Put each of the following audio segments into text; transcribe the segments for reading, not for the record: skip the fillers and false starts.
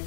My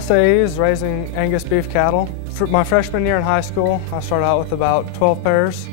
SAE is raising Angus beef cattle. For my freshman year in high school, I started out with about 12 pairs.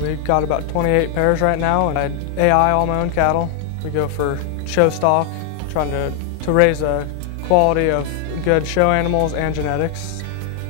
We've got about 28 pairs right now, and I had AI all my own cattle. We go for show stock, trying to raise a quality of good show animals and genetics.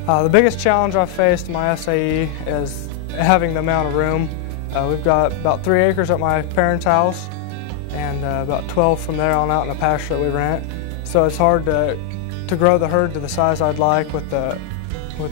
The biggest challenge I've faced in my SAE is having the amount of room. We've got about 3 acres at my parents' house and about 12 from there on out in a pasture that we rent. So it's hard to grow the herd to the size I'd like with the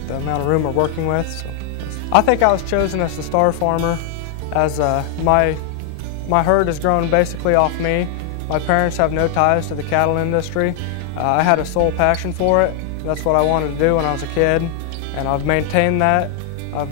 amount of room we're working with. So I think I was chosen as the star farmer, as my herd is grown basically off me. My parents have no ties to the cattle industry. I had a sole passion for it. That's what I wanted to do when I was a kid, and I've maintained that. I've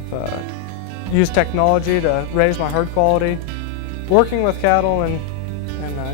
used technology to raise my herd quality. Working with cattle and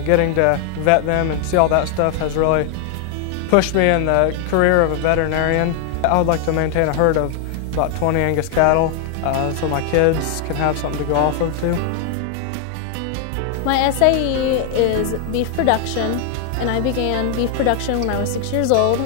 getting to vet them and see all that stuff has really pushed me in the career of a veterinarian. I would like to maintain a herd of about 20 Angus cattle so my kids can have something to go off of too. My SAE is beef production, and I began beef production when I was 6 years old.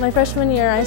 My freshman year I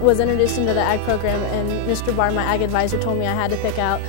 was introduced into the ag program, and Mr. Barr, my ag advisor, told me I had to pick out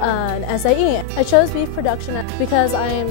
an SAE. I chose beef production because I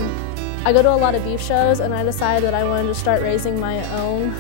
go to a lot of beef shows, and I decided that I wanted to start raising my own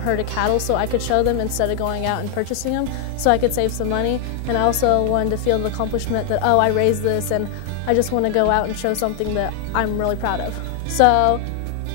herd of cattle so I could show them instead of going out and purchasing them, so I could save some money. And I also wanted to feel the accomplishment that, oh, I raised this, and I just want to go out and show something that I'm really proud of. So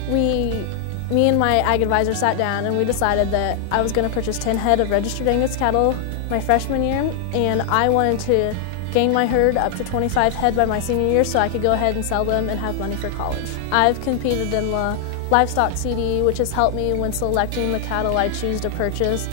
me and my ag advisor sat down and we decided that I was going to purchase 10 head of registered Angus cattle my freshman year, and I wanted to gain my herd up to 25 head by my senior year so I could go ahead and sell them and have money for college. I've competed in the livestock CD, which has helped me when selecting the cattle I choose to purchase.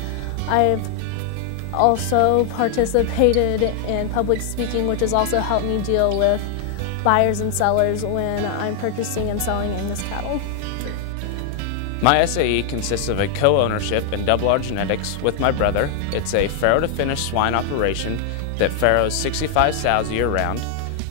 I've also participated in public speaking, which has also helped me deal with buyers and sellers when I'm purchasing and selling Angus cattle. My SAE consists of a co-ownership in double R genetics with my brother. It's a farrow to finish swine operation that farrows 65 sows year-round.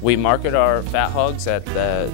We market our fat hogs at the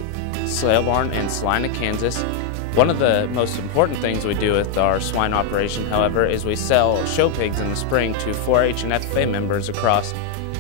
sale barn in Salina, Kansas. One of the most important things we do with our swine operation, however, is we sell show pigs in the spring to 4-H and FFA members across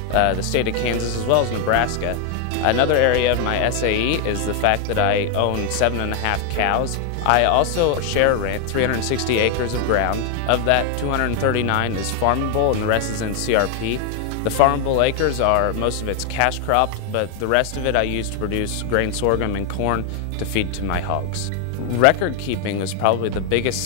the state of Kansas as well as Nebraska. Another area of my SAE is the fact that I own 7.5 cows. I also share rent 360 acres of ground. Of that, 239 is farmable and the rest is in CRP. The farmable acres are, most of it's cash cropped, but the rest of it I use to produce grain sorghum and corn to feed to my hogs. Record keeping is probably the biggest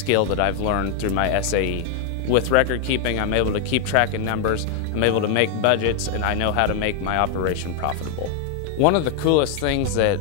skill that I've learned through my SAE. With record keeping, I'm able to keep track of numbers, I'm able to make budgets, and I know how to make my operation profitable. One of the coolest things that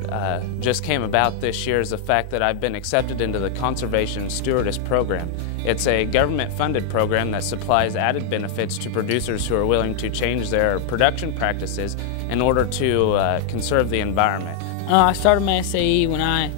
just came about this year is the fact that I've been accepted into the Conservation Stewardess Program. It's a government-funded program that supplies added benefits to producers who are willing to change their production practices in order to conserve the environment. I started my SAE when I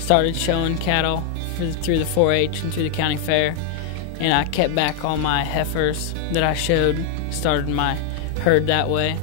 started showing cattle through the 4-H and through the county fair, and I kept back all my heifers that I showed, started my herd that way,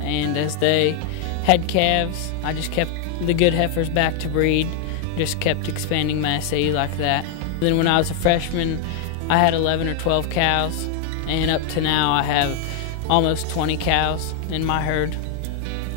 and as they had calves, I just kept the good heifers back to breed, just kept expanding my SAE like that. Then when I was a freshman, I had 11 or 12 cows, and up to now I have almost 20 cows in my herd.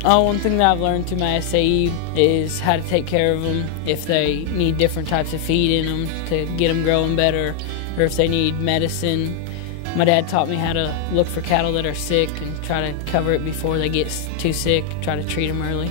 One thing that I've learned through my SAE is how to take care of them, if they need different types of feed in them to get them growing better, or if they need medicine. My dad taught me how to look for cattle that are sick and try to cover it before they get too sick, try to treat them early.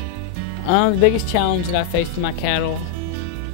The biggest challenge that I faced in my cattle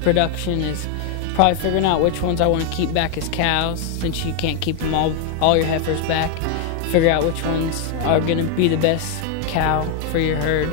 production is probably figuring out which ones I want to keep back as cows, since you can't keep them all your heifers back. Figure out which ones are going to be the best cow for your herd.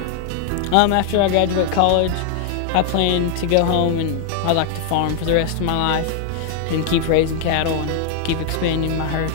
After I graduate college, I plan to go home and I'd like to farm for the rest of my life and keep raising cattle and keep expanding my herd.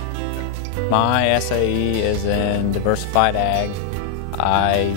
My SAE is in diversified ag. I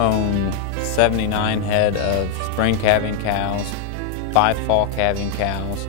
own 79 head of spring calving cows, 5 fall calving cows,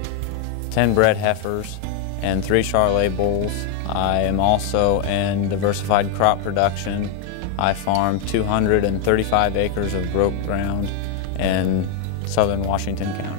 10 bred heifers, and 3 Charolais bulls. I am also in diversified crop production. I farm 235 acres of broke ground in southern Washington County.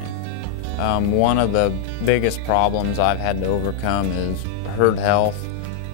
One of the biggest problems I've had to overcome is herd health.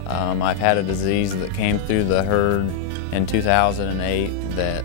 I've had a disease that came through the herd in 2008 that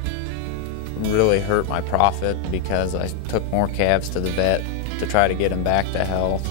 really hurt my profit because I took more calves to the vet to try to get them back to health,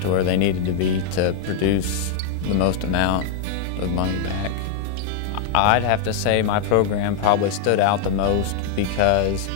to where they needed to be to produce the most amount of money back. I'd have to say my program probably stood out the most because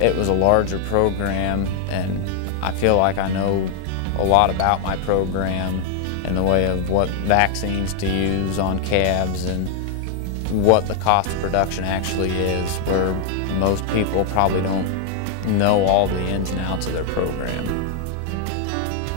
it was a larger program, and I feel like I know a lot about my program in the way of what vaccines to use on calves and what the cost of production actually is, where most people probably don't know all the ins and outs of their program.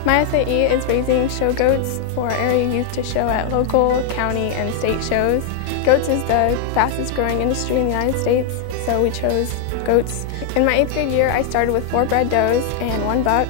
My SAE is raising show goats for area youth to show at local, county, and state shows. Goats is the fastest growing industry in the United States, so we chose goats. In my 8th grade year, I started with 4 bred does and 1 buck,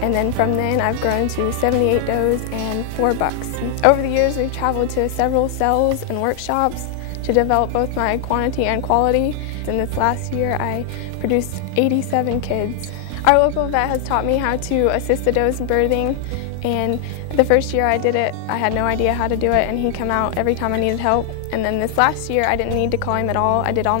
and then from then I've grown to 78 does and 4 bucks. Over the years, we've traveled to several cells and workshops to develop both my quantity and quality. In this last year, I produced 87 kids. Our local vet has taught me how to assist the does in birthing, and the first year I did it, I had no idea how to do it, and he'd come out every time I needed help. And then this last year, I didn't need to call him at all. I did all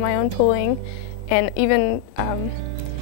my own pulling, and even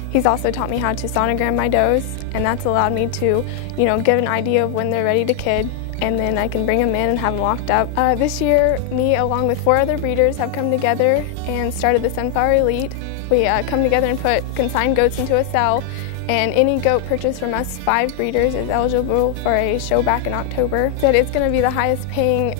he's also taught me how to sonogram my does, and that's allowed me to, get an idea of when they're ready to kid, and then I can bring them in and have them locked up. This year, me along with 4 other breeders have come together and started the Sunflower Elite. We come together and put consigned goats into a cell, and any goat purchased from us 5 breeders is eligible for a show back in October. So it's going to be the highest paying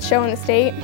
show in the state,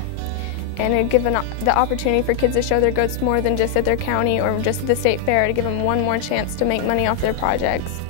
and it gives the opportunity for kids to show their goats more than just at their county or just at the state fair, to give them one more chance to make money off their projects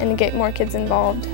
and to get more kids involved.